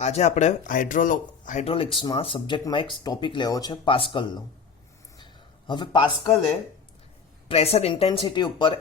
આજે આપણે હાઇડ્રોલિક્સમાં સબ્જેક્ટમાં એક ટોપિક લેવો છે પાસ્કલનો. હવે પાસ્કલે પ્રેશર ઇન્ટેન્સિટી ઉપર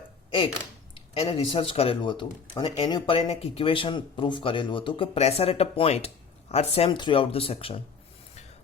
એને રિસર્ચ કરેલું હતું અને એની ઉપર એને એક ઇક્વેશન પ્રૂફ કરેલું હતું કે pressure at a point are same throughout the section.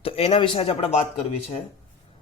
તો એના વિશે આજે આપણે વાત કરવી છે.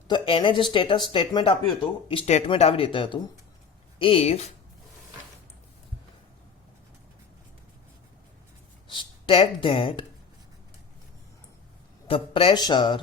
તો એને જે સ્ટેટમેન્ટ આપ્યું હતું એ સ્ટેટમેન્ટ આવી રીતે હતું: if state that the pressure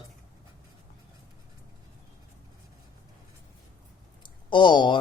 or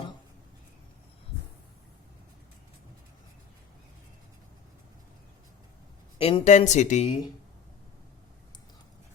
intensity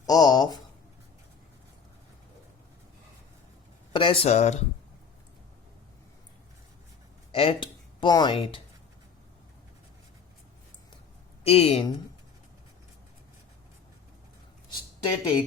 of pressure at point in static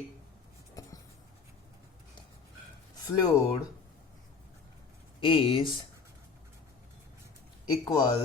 fluid is equal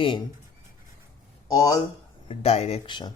in all direction.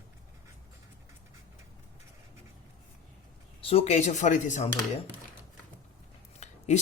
શું કહે છે ફરીથી સાંભળીએ.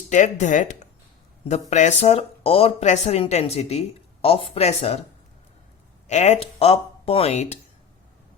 State that the pressure or pressure intensity of pressure at a point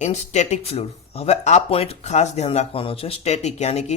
in static fluid. હવે આ point ખાસ ધ્યાન રાખવાનો છે. સ્ટેટિક યાની કે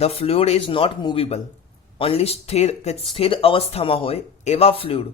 the fluid is not movable, only સ્થિર અવસ્થામાં હોય એવા ફ્લુઇડ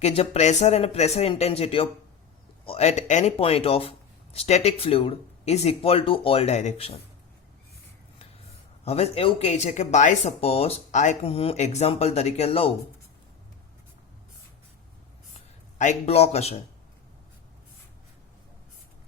કે જે પ્રેશર અને pressure intensity of at any point of static fluid is equal to all direction. હવે એવું કહે છે કે બાય સપોઝ આ એક હું એક્ઝામ્પલ તરીકે લઉં. આ એક બ્લોક હશે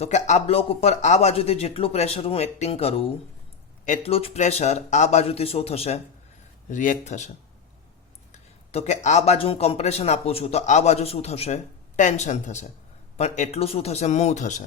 તો કે આ બ્લોક ઉપર આ બાજુથી જેટલું પ્રેશર હું એક્ટિંગ કરું એટલું જ પ્રેશર આ બાજુથી શું થશે? રિએક્ટ થશે. તો કે આ બાજુ હું કમ્પ્રેશન આપું છું તો આ બાજુ શું થશે? ટેન્શન થશે. પણ એટલું શું થશે? મૂવ થશે.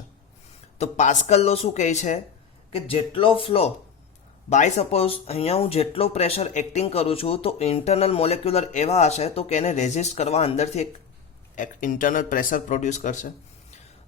તો પાસ્કલ લો શું કહે છે કે જેટલો ફ્લો બાય સપોઝ અહીંયા હું જેટલો પ્રેશર એક્ટિંગ કરું છું તો ઇન્ટરનલ મોલેક્યુલર એવા હશે તો કે એને રેઝિસ્ટ કરવા અંદરથી એક ઇન્ટરનલ પ્રેશર પ્રોડ્યુસ કરશે.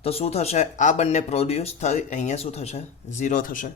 તો શું થશે? આ બંને પ્રોડ્યુસ થઈ અહીંયા શું થશે? ઝીરો થશે.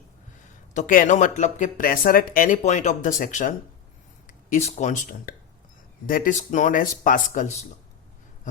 તો કે એનો મતલબ કે pressure at any point of the section is constant. That is known as Pascal's law.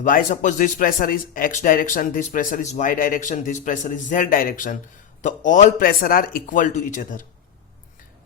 By suppose this pressure is x direction, this pressure is y direction, this pressure is z direction. તો all pressure are equal to each other.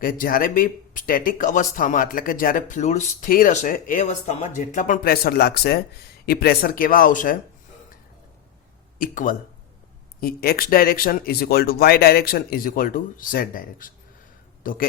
કે જ્યારે બી static અવસ્થામાં એટલે કે જ્યારે fluid સ્થિર હશે એ અવસ્થામાં જેટલા પણ પ્રેશર લાગશે એ પ્રેશર કેવા આવશે? Equal. X direction is equal to Y direction is equal to Z direction. તો કે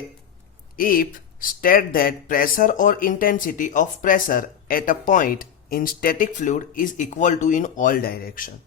if state that pressure or intensity of pressure at a point in static fluid is equal to in all direction.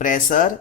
Pressure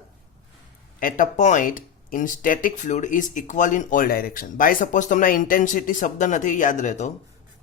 at a point in static fluid is equal in all direction. By suppose તમને intensity શબ્દ નથી યાદ રહેતો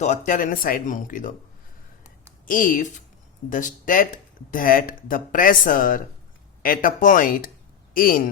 તો અત્યારે એને સાઈડમાં મૂકી દો. If the state that the pressure at a point in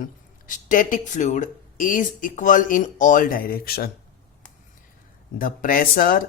static fluid is equal in all direction. The pressure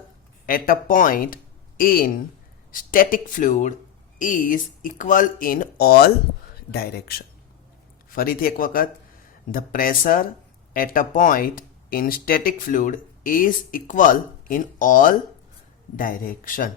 at a point in static fluid is equal in all direction. ફરીથી એક વખત. The pressure at a point in static fluid is equal in all direction.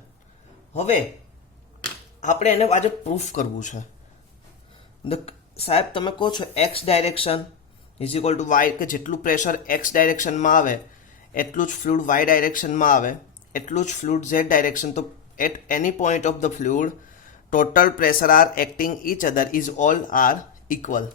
હવે આપણે એને આજે proof કરવું છે. સાહેબ તમે કહો છો X direction is equal to Y, કે જેટલું પ્રેશર એક્સ ડાયરેક્શનમાં આવે એટલું જ ફ્લુઇડ વાય ડાયરેક્શનમાં આવે, એટલું જ ફ્લુઇડ ઝેડ ડાયરેક્શન. તો at any point of the fluid total pressure are acting each other is all are equal.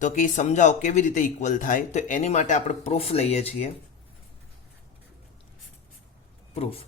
તો કે સમજાવો કેવી રીતે ઇક્વલ થાય? તો એની માટે આપણે પ્રૂફ લઈએ છીએ. પ્રૂફ.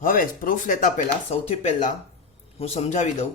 હવે પ્રૂફ લેતા પહેલા સૌથી પહેલા હું સમજાવી દઉં.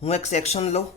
હું એક સેક્શન લઉં.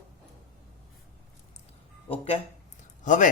ઓકે. હવે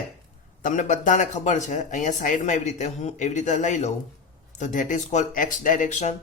તમને બધાને ખબર છે અહીંયા સાઈડમાં હું એવી રીતે લઈ લઉં તો that is called X direction,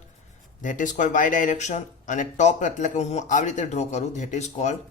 that is called Y direction, અને ટોપ એટલે કે હું આવી રીતે ડ્રો કરું that is called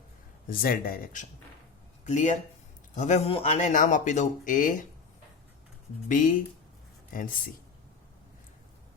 Z direction. Clear? હવે હું આને નામ આપી દઉં A, B and C.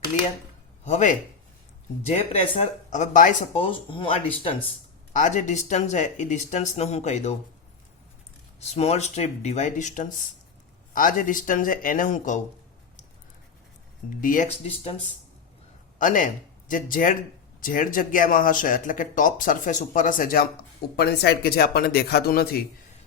Clear? હવે જે પ્રેશર હવે બાય સપોઝ હું આ ડિસ્ટન્સ, આ જે ડિસ્ટન્સ છે એ ડિસ્ટન્સને હું કહી દઉં સ્મોલ સ્ટ્રીપ ડીવાય ડિસ્ટન્સ. આ જે ડિસ્ટન્સ છે એને હું કહું ડીએક્સ ડિસ્ટન્સ. અને જે ઝેડ જગ્યામાં હશે એટલે કે ટોપ સરફેસ ઉપર હશે, જ્યાં ઉપરની સાઈડ કે જે આપણને દેખાતું નથી,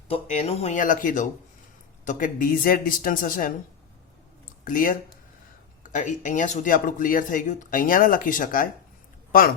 તો એનું હું અહીંયા લખી દઉં તો કે ડીઝેડ ડિસ્ટન્સ હશે એનું. ક્લિયર? અહીંયા સુધી આપણું ક્લિયર થઈ ગયું. અહીંયા ના લખી શકાય, પણ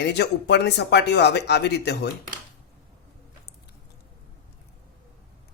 એની જે ઉપરની સપાટીઓ આવે આવી રીતે હોય.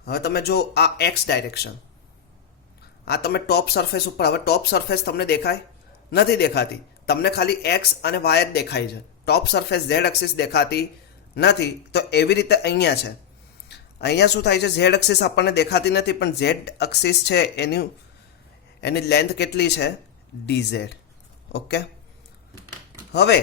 હવે તમે જો આ એક્સ ડાયરેક્શન, આ તમે ટોપ સરફેસ ઉપર, હવે ટોપ સરફેસ તમને દેખાય નથી દેખાતી, તમને ખાલી એક્સ અને વાય જ દેખાય છે. ટોપ સરફેસ ઝેડ એક્સિસ દેખાતી નથી. તો એવી રીતે અહીંયા છે. અહીંયા શું થાય છે, ઝેડ એક્સિસ આપણને દેખાતી નથી, પણ ઝેડ એક્સિસ છે એની લેન્થ કેટલી છે ડીઝેડ. ઓકે, હવે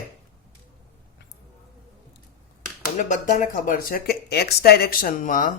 તમને બધાને ખબર છે કે એક્સ ડાયરેક્શનમાં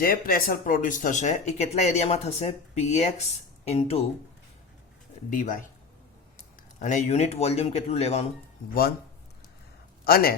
જે પ્રેશર પ્રોડ્યુસ થશે એ કેટલા એરિયામાં થશે, પીએક્સ ઇન્ટુ ડીવાય. અને યુનિટ વોલ્યુમ કેટલું લેવાનું, 1. અને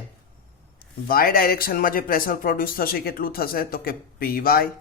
વાય ડાયરેક્શનમાં જે પ્રેશર પ્રોડ્યુસ થશે એ કેટલું થશે તો કે પીવાય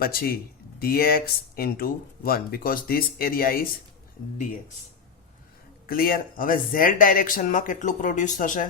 પછી dx into 1 because this area is dx. Clear? હવે z ડાયરેક્શનમાં કેટલું પ્રોડ્યુસ થશે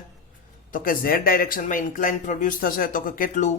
તો કે z ડાયરેક્શનમાં ઇન્ક્લાઇન પ્રોડ્યુસ થશે તો કે કેટલું,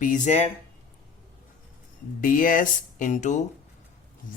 pz ds into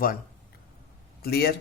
1. ક્લિયર?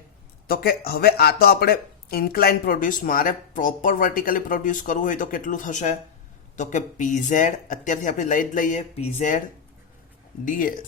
તો કે હવે આ તો આપણે ઇન્ક્લાઇન પ્રોડ્યુસ, મારે પ્રોપર વર્ટિકલી પ્રોડ્યુસ કરવું હોય તો કેટલું થશે તો કે pz, અત્યારથી આપણે લઈ જ લઈએ, pz ds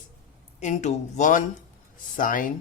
into 1 sin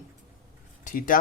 theta.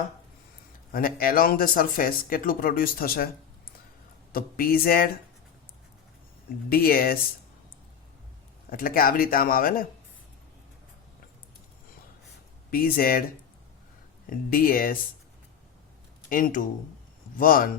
અને એલોંગ ધ સરફેસ કેટલું પ્રોડ્યુસ થશે તો pz ds, એટલે કે આવી રીતે આમ આવે ને, pz ds into 1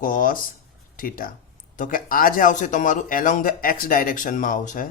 cos theta. તો કે આ જે આવશે તમારું એલોંગ ધ એક્સ ડાયરેક્શનમાં આવશે,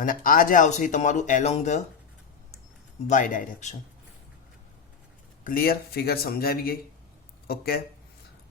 અને આ જે આવશે એ તમારું along the Y direction. Clear? Figure સમજાવી ગઈ? ઓકે,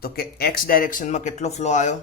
તો કે એક્સ ડાયરેક્શનમાં કેટલો ફ્લો આવ્યો,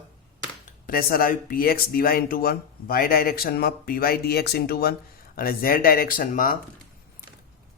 પ્રેશર આવ્યું px dy ઇન્ટુ 1, વાય ડાયરેક્શનમાં py dx ઇન્ટુ 1, અને ઝેડ ડાયરેક્શનમાં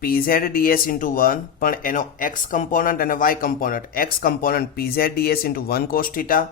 pz ds ઇન્ટુ 1, પણ એનો એક્સ કમ્પોનન્ટ અને y component, x component pz ds into 1 cos theta,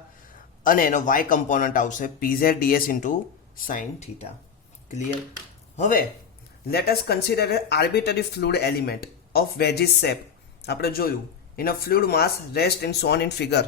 અને એનો વાય કમ્પોનન્ટ આવશે pz ds into sin theta. Clear? હવે let us consider a arbitrary fluid element of wedges shape. આપણે જોયું in a fluid mass rest in shown in figure.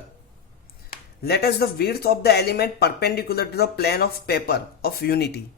Let us the width of the element perpendicular to the plane of paper of unity.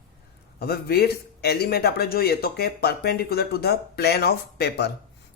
હવે width element આપણે જોઈએ તો કે perpendicular to the plane of paper,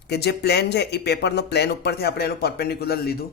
કે જે plane છે એ પેપરનો plane ઉપરથી આપણે એનું પરપેન્ડિક્યુલર લીધું.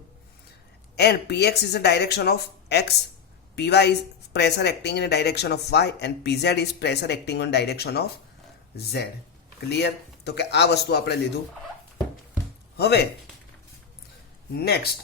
And px is the direction of x, py is pressure acting in a direction of y, and pz is pressure acting on direction of z. Clear? તો કે આ વસ્તુ આપણે લીધું. હવે next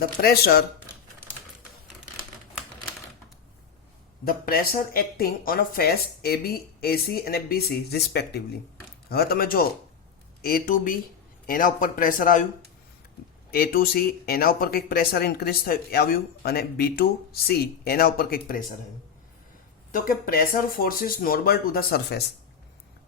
the pressure acting on a face AB, AC અને BC respectively. હવે તમે જો A to B એના ઉપર પ્રેશર આવ્યું, A to C એના ઉપર કંઈક પ્રેશર ઇન્ક્રીઝ આવ્યું, અને B to C એના ઉપર કંઈક પ્રેશર આવ્યું. તો કે pressure forces normal to the surface,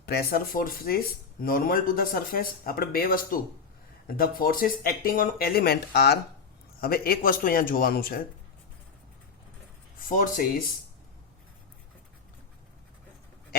pressure forces normal to the surface. આપણે બે વસ્તુ, the forces acting on element are, હવે એક વસ્તુ અહીંયા જોવાનું છે, forces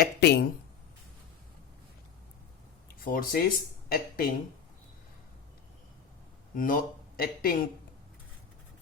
acting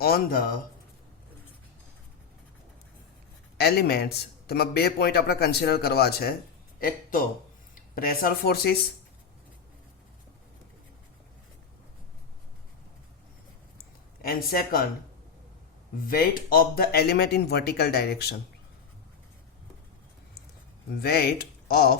on the elements. તેમાં બે પોઈન્ટ આપણે કન્સિડર કરવા છે. એક તો pressure forces, and second weight of the element in vertical direction. Weight of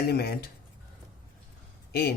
element in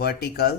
vertical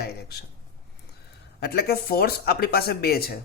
direction. એટલે કે ફોર્સ આપણી પાસે બે છે,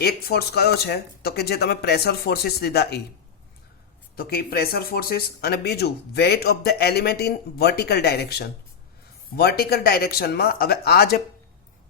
એક ફોર્સ કયો છે તો કે જે તમે પ્રેશર ફોર્સિસ લીધા એ, તો કે પ્રેશર ફોર્સિસ, અને બીજું weight of the element in vertical direction. Vertical ડાયરેક્શનમાં હવે આ જે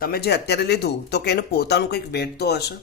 તમે જે અત્યારે લીધું તો કે એનું પોતાનું કંઈક વેટ તો હશે,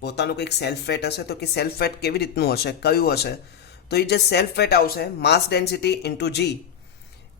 પોતાનું કંઈક સેલ્ફ વેટ હશે. તો કે સેલ્ફ વેટ કેવી રીતનું હશે, કયું હશે? તો એ જે સેલ્ફ વેટ આવશે માસ ડેન્સિટી ઇન્ટુ જી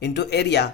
ઇન્ટુ એરિયા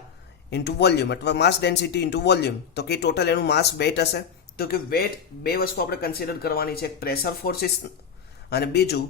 ઇન્ટુ વોલ્યુમ, અથવા માસ ડેન્સિટી ઇન્ટુ વોલ્યુમ. તો કે ટોટલ એનું માસ વેટ હશે. તો કે વેટ બે વસ્તુ આપણે કન્સિડર કરવાની છે, એક પ્રેશર ફોર્સિસ અને બીજું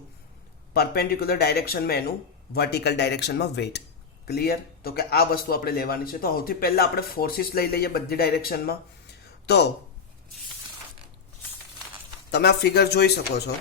પરપેન્ડિક્યુલર ડાયરેક્શનમાં એનું વર્ટિકલ ડાયરેક્શનમાં વેટ. ક્લિયર? તો કે આ વસ્તુ આપણે લેવાની છે. તો સૌથી પહેલાં આપણે ફોર્સિસ લઈ લઈએ બધી ડાયરેક્શનમાં. તો તમે આ ફિગર જોઈ શકો છો.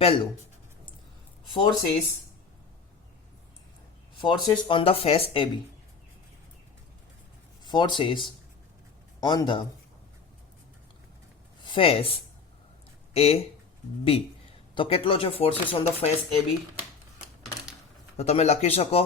પહેલું forces on the face AB, forces on the face AB. તો કેટલો છે forces on the face AB? તો તમે લખી શકો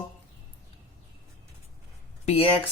px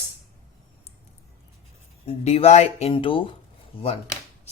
dy into 1,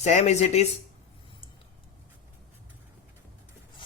same as it is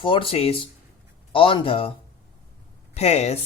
forces on the face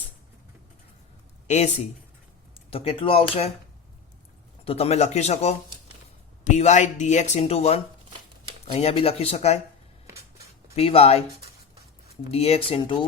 AC. તો કેટલું આવશે? તો તમે લખી શકો py dx into 1, અહીંયા બી લખી શકાય py dx into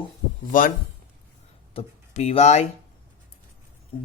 1. તો py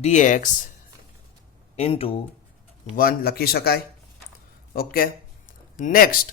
dx into 1 લખી શકાય. ઓકે, નેક્સ્ટ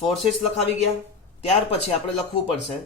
ફોર્સિસ લખાવી ગયા. ત્યાર પછી આપણે લખવું પડશે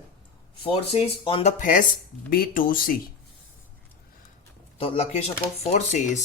forces on the face B2C. તો લખી શકો forces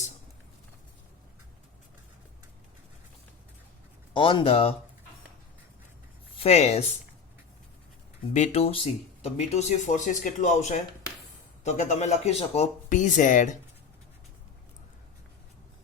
on the face B2C. તો B2C ફોર્સિસ કેટલું આવશે? તો કે તમે લખી શકો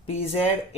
PZ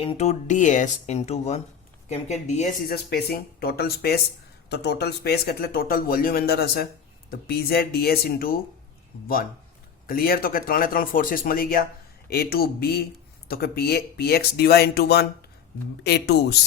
into DS into 1. કેમ કે ds is a spacing, total space. તો ટોટલ સ્પેસ એટલે ટોટલ વોલ્યુમ અંદર હશે. તો pz ds ઇન્ટુ 1. ક્લિયર? તો કે 3 ફોર્સિસ મળી ગયા. a ટુ b તો કે px dy into 1, a to c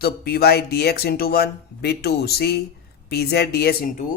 તો py dx into 1, b to c pz ds into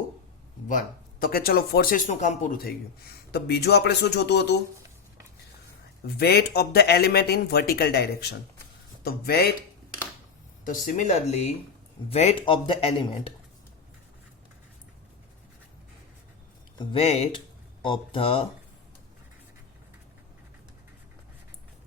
1. તો કે ચલો ફોર્સિસનું કામ પૂરું થઈ ગયું. તો બીજું આપણે શું જોતું હતું? Wet of the element in vertical direction. તો વેટ, તો similarly weight of the element, weight of the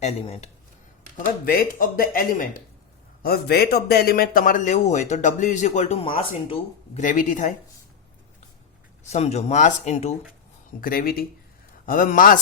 element. હવે weight of the element, હવે weight of the element તમારે લેવું હોય તો W is equal to mass into gravity થાય. સમજો, mass into gravity. હવે mass,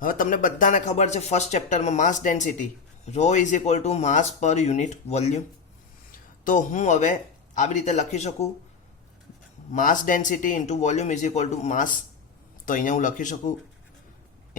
હવે તમને બધાને ખબર છે ફર્સ્ટ ચેપ્ટરમાં mass density rho is equal to mass per unit volume. તો હું હવે આવી રીતે લખી શકું mass density into volume is equal to mass. તો અહીંયા હું લખી શકું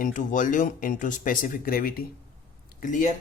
into volume into specific gravity. Clear?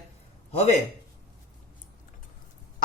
હવે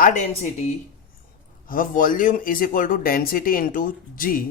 આ ડેન્સિટી, હવે volume is equal to density into g.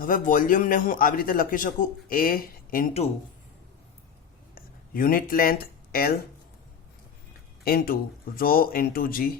હવે વોલ્યુમને હું આવી રીતે લખી શકું A into unit length L into rho into g.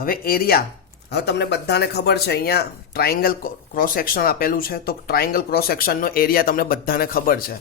હવે એરિયા, હવે તમને બધાને ખબર છે અહીંયા ટ્રાયંગલ ક્રોસ સેક્શન આપેલું છે. તો ટ્રાયંગલ ક્રોસ સેક્શનનો એરિયા તમને બધાને ખબર છે.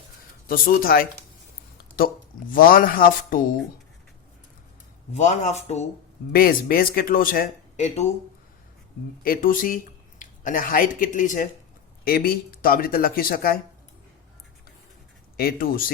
તો શું થાય? તો 1/2 બેઝ કેટલો છે? A2C, અને હાઇટ કેટલી છે? AB. તો આવી રીતે લખી શકાય A2C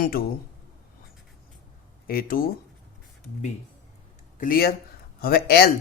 ઇન્ટુ A2B. ક્લિયર? હવે L,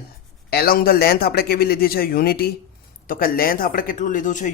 એલોંગ ધ લેન્થ આપણે કેવી લીધી છે? યુનિટી. તો કે લેન્થ આપણે કેટલું લીધું છે?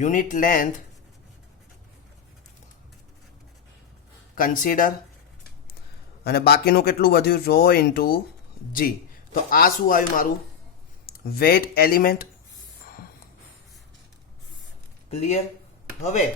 યુનિટ લેન્થ કન્સિડર, અને બાકીનું કેટલું વધ્યું? Rho into G. તો આ શું આવ્યું મારું? Weight element. ક્લિયર? હવે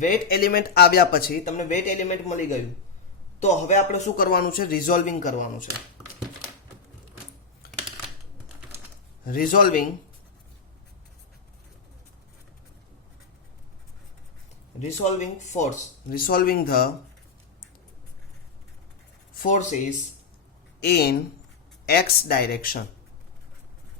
વેટ એલિમેન્ટ આવ્યા પછી તમને વેટ એલિમેન્ટ મળી ગયું. તો હવે આપણે શું કરવાનું છે? રિઝોલ્વિંગ કરવાનું છે. resolving the forces in x direction.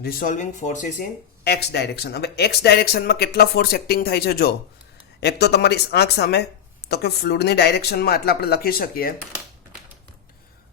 Resolving forces in x direction. હવે x ડાયરેક્શનમાં કેટલા ફોર્સ એક્ટિંગ થાય છે જો એક તો તમારી આંખ સામે તો કે ફ્લુઇડની ડાયરેક્શનમાં એટલે આપણે લખી શકીએ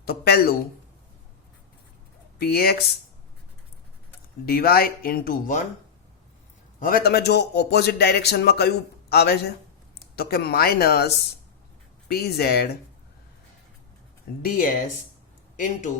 તો પહેલું px dy into 1. હવે તમે જો ઓપોઝિટ ડાયરેક્શનમાં કયું આવે છે તો કે minus pz ds into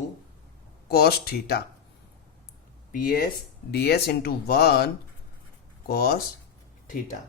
cos theta. ps ds into 1 cos theta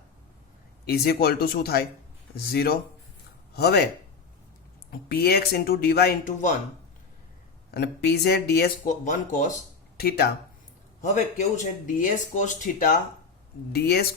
is equal to શું થાય 0. હવે px into dy into 1 અને pz ds 1 cos theta. હવે કેવું છે ds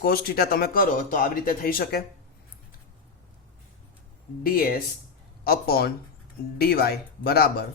cos theta તમે કરો તો આવી રીતે થઈ શકે ds upon dy બરાબર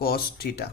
cos theta.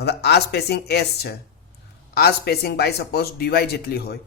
હવે આ સ્પેસિંગ s છે, આ સ્પેસિંગ બાય સપોઝ dy જેટલી હોય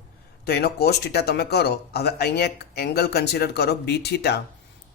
તો એનો cos theta તમે કરો. હવે અહીંયા એક એંગલ કન્સિડર કરો b theta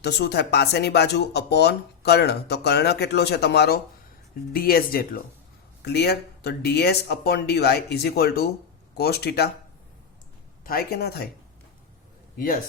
તો શું થાય પાસેની બાજુ અપોન કર્ણ તો કર્ણ કેટલો છે તમારો ds જેટલો. ક્લિયર? તો ds upon dy is equal to cos theta. થાય કે ના થાય? યસ.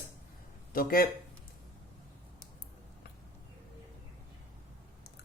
તો કે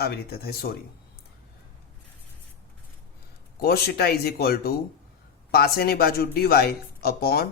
આવી રીતે થાય, sorry, cos theta is equal to પાસેની બાજુ dy upon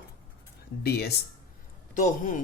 ds. તો હું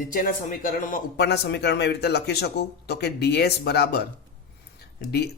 નીચેના સમીકરણમાં ઉપરના સમીકરણમાં એવી રીતે લખી શકું તો કે ds બરાબર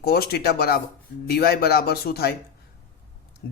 cos theta બરાબર dy બરાબર શું થાય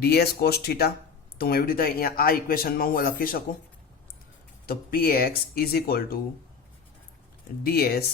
ds cos theta. તો હું એવી રીતે અહીંયા આ ઇક્વેશનમાં હું લખી શકું તો px is equal to ds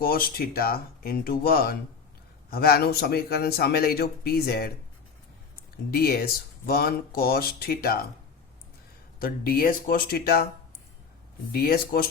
cos theta into 1. હવે આનું સમીકરણ સામે લઈ જાઓ pz ds 1 cos theta. તો ds cos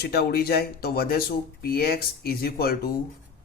theta ઉડી જાય તો વધે શું px is equal to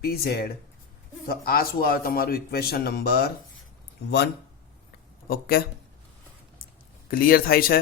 pz. તો આ શું આવે તમારું ઇક્વેશન નંબર 1. ઓકે, ક્લિયર થાય છે?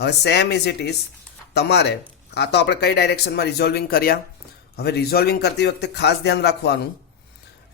હવે સેમ ઇઝ ઇટ ઇઝ તમારે આ તો આપણે કઈ ડાયરેક્શનમાં રિઝોલ્વિંગ કર્યા. હવે રિઝોલ્વિંગ કરતી વખતે ખાસ ધ્યાન રાખવાનું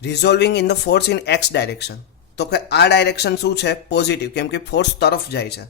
resolving in the force in x direction. તો કે આ ડાયરેક્શન શું છે પોઝિટિવ, કેમ કે ફોર્સ તરફ જાય છે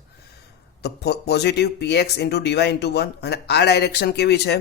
તો positive px into dy into 1. અને આ ડાયરેક્શન કેવી છે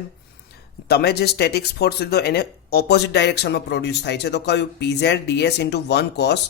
તમે જે સ્ટેટિક્સ ફોર્સ લીધો એને ઓપોઝિટ ડાયરેક્શનમાં પ્રોડ્યુસ થાય છે તો કયું pz ds into 1 cos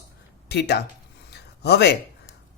theta. હવે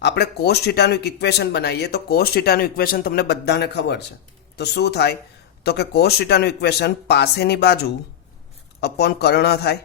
આપણે cos theta નું એક ઇક્વેશન બનાવીએ તો cos theta નું ઇક્વેશન તમને બધાને ખબર છે તો શું થાય તો કે cos theta નું ઇક્વેશન પાસેની બાજુ અપોન કર્ણ થાય.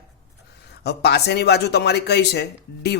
હવે પાસેની બાજુ તમારી કઈ છે dy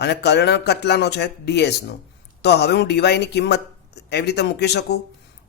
અને કર્ણ કેટલાનો છે ds નો. તો હવે હું dy ની કિંમત એવી રીતે મૂકી શકું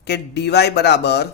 કે dy બરાબર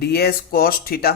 ds cos theta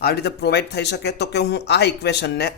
આવી રીતે પ્રોવાઈડ થઈ શકે. તો કે હું આ ઇક્વેશનને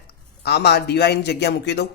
આમાં dy ની જગ્યા મૂકી દઉં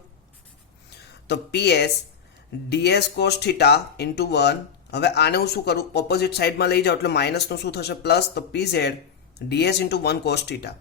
તો ps ds cos theta into 1. હવે આને હું શું કરું ઓપોઝિટ સાઈડમાં લઈ જાઉં એટલે માઇનસનું શું થશે પ્લસ. તો pz ds into 1 cos theta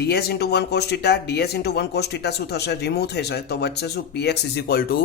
ds into 1 cos theta ds into 1 cos theta શું થશે રિમૂવ થશે તો વચ્ચે શું px is equal to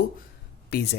pz.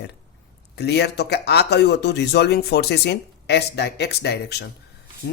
Clear? તો કે આ કયું હતું resolving forces in x direction.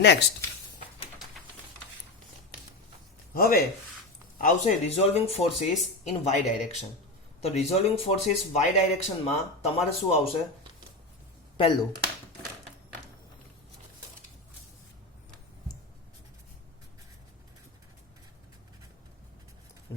Next હવે આવશે resolving forces in y direction. તો રિઝોલ્વિંગ ફોર્સિસ y ડાયરેક્શનમાં તમારે શું આવશે પહેલું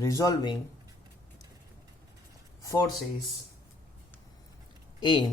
resolving forces in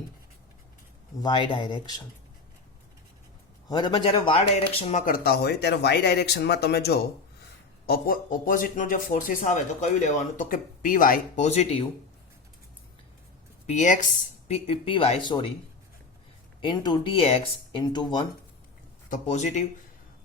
y direction. હવે તમે જ્યારે y ડાયરેક્શનમાં કરતા હોય ત્યારે y ડાયરેક્શનમાં તમે જો ઓપોઝિટનું જે ફોર્સિસ આવે તો કયું લેવાનું તો કે py positive py into dx into 1 તો પોઝિટિવ.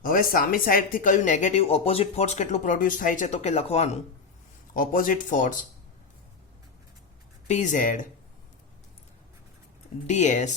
હવે સામી સાઈડથી કયું નેગેટિવ ઓપોઝિટ ફોર્સ કેટલું પ્રોડ્યુસ થાય છે તો કે લખવાનું opposite force pz ds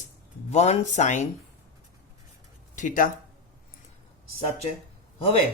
1 sin theta. સાચે? હવે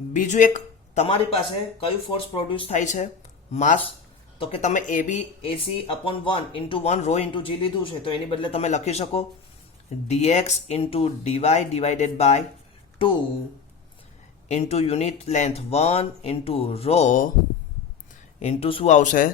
બીજું એક તમારી પાસે કયું ફોર્સ પ્રોડ્યુસ થાય છે? માસ. તો કે તમે AB AC upon 1 into 1 rho into g લીધું છે, તો એની બદલે તમે લખી શકો dx into dy divided by 2 into unit length 1 into rho into શું આવશે?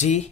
જી.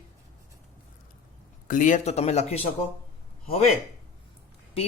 ક્લિયર? તો તમે લખી શકો. હવે py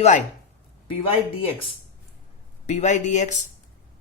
dx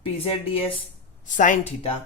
pz ds sin theta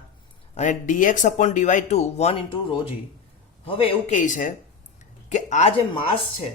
અને dx upon dy 2 1 into rho g. હવે એવું કહે છે કે આ જે માસ છે,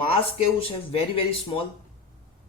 માસ કેવું છે? Very very small.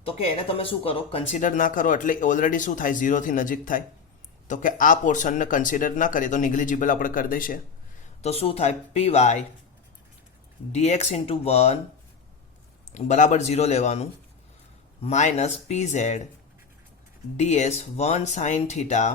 તો કે એને તમે શું કરો? કન્સિડર ના કરો. એટલે ઓલરેડી શું થાય? 0 થી નજીક થાય. તો કે આ પોર્શનને કન્સિડર ના કરીએ તો નિગ્લિજિબલ આપણે કરી દઈશું. તો શું થાય? py dx ઇન્ટુ 1 બરાબર 0 લેવાનું minus pz ds 1 sin theta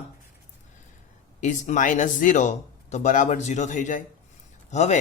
is minus 0, તો બરાબર 0 થઈ જાય. હવે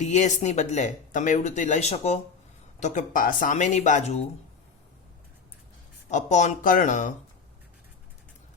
ds ની બદલે તમે એવી રીતે લઈ શકો તો કે સામેની બાજુ અપોન કર્ણ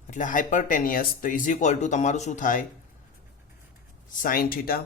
એટલે હાઇપરટેનિયસ, તો ઇઝ ઇક્વલ ટુ તમારું શું થાય? Sign theta.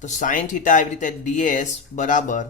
તો સાઇન થીટા આવી રીતે ds બરાબર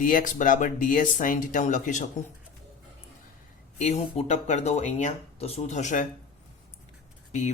dx બરાબર ds સાઇન થીટા હું લખી શકું. એ હું પુટઅપ કરી દઉં અહીંયા, તો શું થશે? py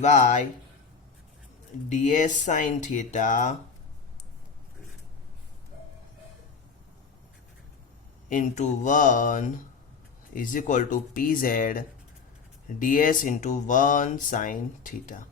ds sine theta into 1 is equal two pz ds into 1 sine theta.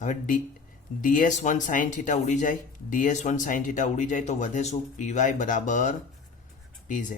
હવે ds 1 સાઇન થીટા ઉડી જાય, ds 1 સાઇન થીટા ઉડી જાય તો વધે શું? py બરાબર pz.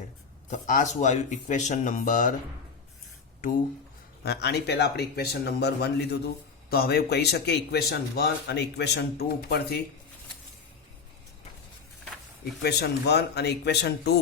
તો આ શું આવ્યું? Equation number 2. આની પહેલા આપણે ઇક્વેશન નંબર 1 લીધું હતું. તો હવે એવું કહી શકીએ ઇક્વેશન 1 અને ઇક્વેશન 2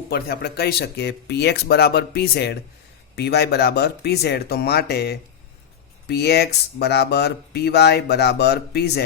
ઉપરથી આપણે કહી શકીએ px બરાબર pz, py બરાબર pz. તો માટે px બરાબર py બરાબર pz,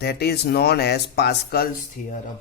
that is known as Pascal's theorem.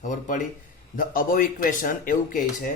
ખબર પડી? The above equation એવું કહે છે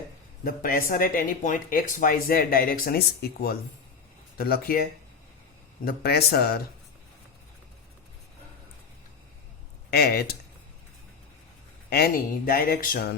the pressure at any point x y z direction is equal. તો લખીએ the pressure at any direction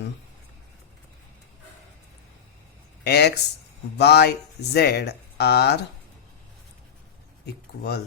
x y z are equal.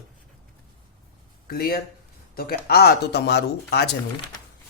Clear? તો કે આ હતું તમારું આજનું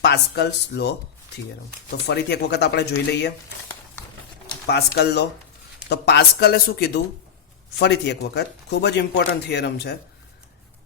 પાસ્કલ્સ લો થિયરમ. તો ફરીથી એક વખત આપણે જોઈ લઈએ પાસ્કલ લો. તો પાસ્કલે શું કીધું? ફરીથી એક વખત, ખૂબ જ ઇમ્પોર્ટન્ટ થિયરમ છે.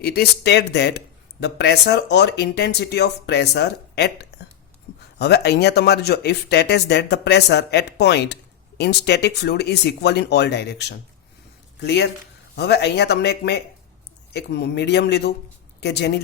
It is state that the pressure or intensity of pressure at, હવે અહીંયા તમારે જો if state is that the pressure at point in static fluid is equal in all direction. Clear? હવે અહીંયા તમને મેં એક મીડિયમ લીધું કે જેની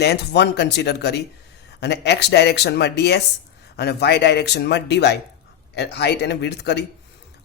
લેન્થ 1 કન્સિડર કરી અને એક્સ ડાયરેક્શનમાં ds અને વાય ડાયરેક્શનમાં dy હાઇટ અને વિડ્થ કરી.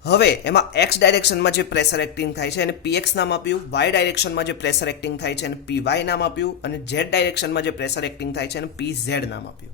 હવે એમાં એક્સ ડાયરેક્શનમાં જે પ્રેશર એક્ટિંગ થાય છે એને px નામ આપ્યું, વાય ડાયરેક્શનમાં જે પ્રેશર એક્ટિંગ થાય છે એને py નામ આપ્યું અને ઝેડ ડાયરેક્શનમાં જે પ્રેશર એક્ટિંગ થાય છે એને pz નામ આપ્યું.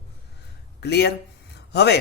ક્લિયર? હવે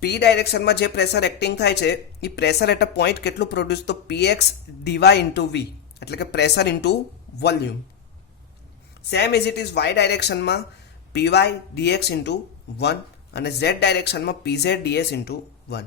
p ડાયરેક્શનમાં જે પ્રેશર એક્ટિંગ થાય છે એ પ્રેશર એટ અ પોઈન્ટ કેટલું પ્રોડ્યુસ? તો px dy ઇન્ટુ v, એટલે કે pressure into volume. Same as it is y ડાયરેક્શનમાં py dx ઇન્ટુ 1 અને ઝેડ ડાયરેક્શનમાં pz ds ઇન્ટુ 1.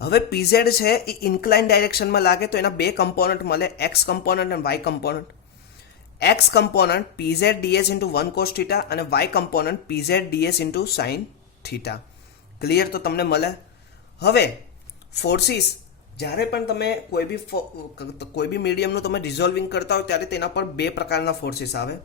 હવે pz છે એ ઇન્ક્લાઇન ડાયરેક્શનમાં લાગે તો એના બે કમ્પોનન્ટ મળે, એક્સ કમ્પોનન્ટ અને y component. X component pz ds into 1 cos theta અને y component pz ds into sine theta. Clear? તો તમને મળે. હવે ફોર્સિસ, જ્યારે પણ તમે કોઈ બી મીડિયમનું તમે ડિઝોલ્વિંગ કરતા હોય ત્યારે તેના પર બે પ્રકારના ફોર્સિસ આવે.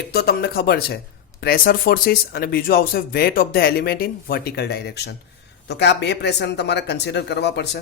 એક તો તમને ખબર છે પ્રેશર ફોર્સિસ અને બીજું આવશે wet of the element in vertical direction. તો કે આ બે પ્રેશરને તમારે કન્સિડર કરવા પડશે.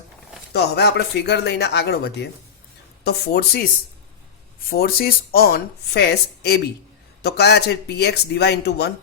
તો હવે આપણે ફિગર લઈને આગળ વધીએ. તો ફોર્સિસ ઓન ફેસ AB તો કયા છે? px dy into 1.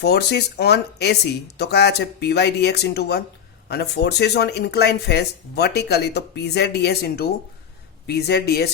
Forces on AC તો કયા છે? py dx into 1. અને forces on incline face vertically તો pz ds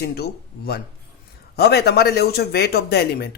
ઇન્ટુ 1. હવે તમારે લેવું છે વેટ ઓફ ધ એલિમેન્ટ.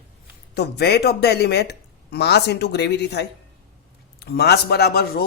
તો weight of the element mass into gravity થાય. માસ બરાબર rho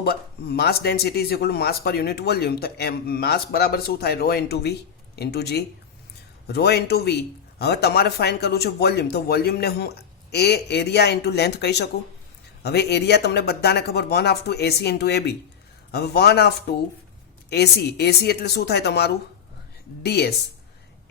mass density is equal to mass પર યુનિટ વોલ્યુમ. તો એમ માસ બરાબર શું થાય? Rho into V into G. Rho into વી. હવે તમારે ફાઇન્ડ કરવું છે વોલ્યુમ. તો વોલ્યુમને હું એ એરિયા ઇન્ટુ લેન્થ કહી શકું. હવે એરિયા તમને બધાને ખબર 1/2 એસી ઇન્ટુ એબી. હવે 1/2 એસી. એસી એટલે શું થાય તમારું? ડીએસ.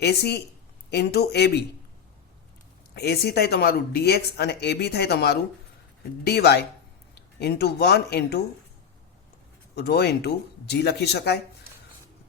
એસી ઇન્ટુ એબી. એસી થાય તમારું ડીએક્સ અને એબી થાય તમારું DY into 1 into rho into G લખી શકાય.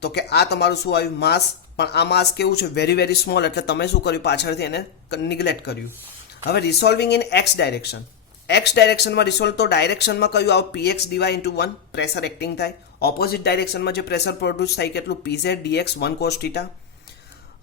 તો કે આ તમારું શું આવ્યું? માસ. પણ આ માસ કેવું છે? Very very small. એટલે તમે શું કર્યું? પાછળથી એને નિગ્લેક્ટ કર્યું. હવે resolving in x direction. X ડાયરેક્શનમાં રિસોલ્વ તો ડાયરેક્શનમાં કયું આવે? PX DY into 1 pressure acting થાય. ઓપોઝિટ ડાયરેક્શનમાં જે પ્રેશર પ્રોડ્યુસ થાય કેટલું? PZ DX 1 cos theta.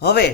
હવે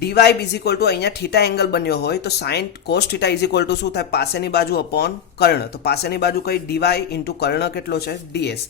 ડીવાય ઇઝ ઇક્વલ ટુ અહીંયા થીટા એંગલ બન્યો હોય તો sine cos theta is equal to શું થાય? પાસેની બાજુ અપોન કર્ણ. તો પાસેની બાજુ કઈ? ડીવાય ઇન્ટુ કર્ણ કેટલો છે? ડીએસ.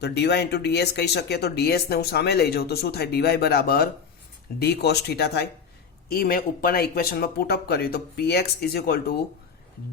તો ડીવાય ઇન્ટુ ડીએસ કહી શકીએ. તો ડીએસને હું સામે લઈ જાઉં તો શું થાય? ડીવાય બરાબર ડી કોસ થીટા થાય. એ મેં ઉપરના ઇક્વેશનમાં પુટઅપ કર્યું તો PX is equal to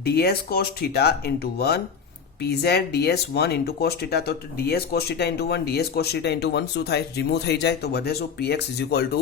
DS cos theta into 1 PZ DS 1 into cos theta. તો DS cos theta into 1 DS cos theta into 1 શું થાય? રિમૂવ થઈ જાય. તો વધે શું? PX is equal to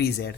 PZ.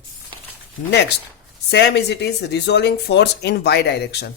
Next, same is it is resolving force in Y direction.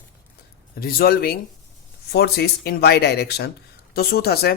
Resolving forces in Y direction. તો શું થશે?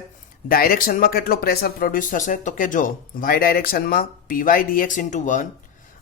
ડાયરેક્શનમાં કેટલો પ્રેશર પ્રોડ્યુસ થશે? તો કે જો વાય ડાયરેક્શનમાં પીવાય ડીએક્સ ઇન્ટુ 1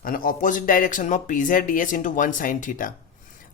અને ઓપોઝિટ ડાયરેક્શનમાં PZ DS into 1 sine theta.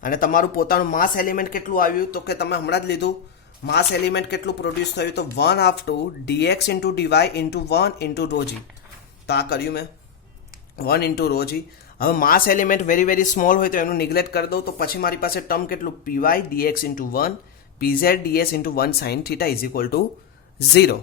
અને તમારું પોતાનું માસ એલિમેન્ટ કેટલું આવ્યું? તો કે તમે હમણાં જ લીધું. માસ એલિમેન્ટ કેટલું પ્રોડ્યુસ થયું? તો 1/2 DX into DY into 1 into rho g. તો આ કર્યું મેં 1 ઇન્ટુ રોજી. હવે mass element very very small હોય તો એનું નિગ્લેક્ટ કરી દઉં. તો પછી મારી પાસે ટર્મ કેટલું? PY DX into 1 PZ DS into 1 sine theta is equal to 0.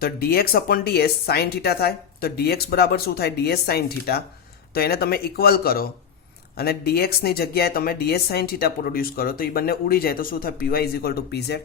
તો DX upon DS sine theta થાય. તો ડીએક્સ બરાબર શું થાય? DS sine theta. તો એને તમે ઇક્વલ કરો અને ડીએક્સની જગ્યાએ તમે ડીએસ સાઇન થીટા પ્રોડ્યુસ કરો તો એ બંને ઉડી જાય. તો શું થાય? પીવાય ઇઝ ઇક્વલ ટુ પીઝેડ.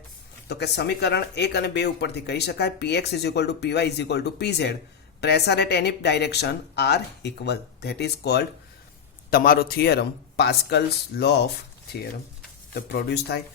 તો કે સમીકરણ 1 અને 2 ઉપરથી કહી શકાય PX is equal to PY is equal to PZ. Pressure at any direction are equal. That is called તમારો theorem Pascal's law of theorem. તો પ્રોડ્યુસ થાય.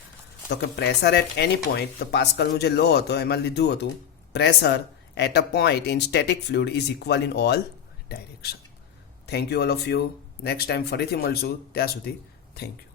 તો કે પ્રેશર એટ એની પોઈન્ટ. તો પાસ્કલનું જે લો હતો એમાં લીધું હતું pressure at a point in static fluid is equal in all direction. Thank you all of you. Next time ફરીથી મળશું. ત્યાં સુધી થેન્ક યુ.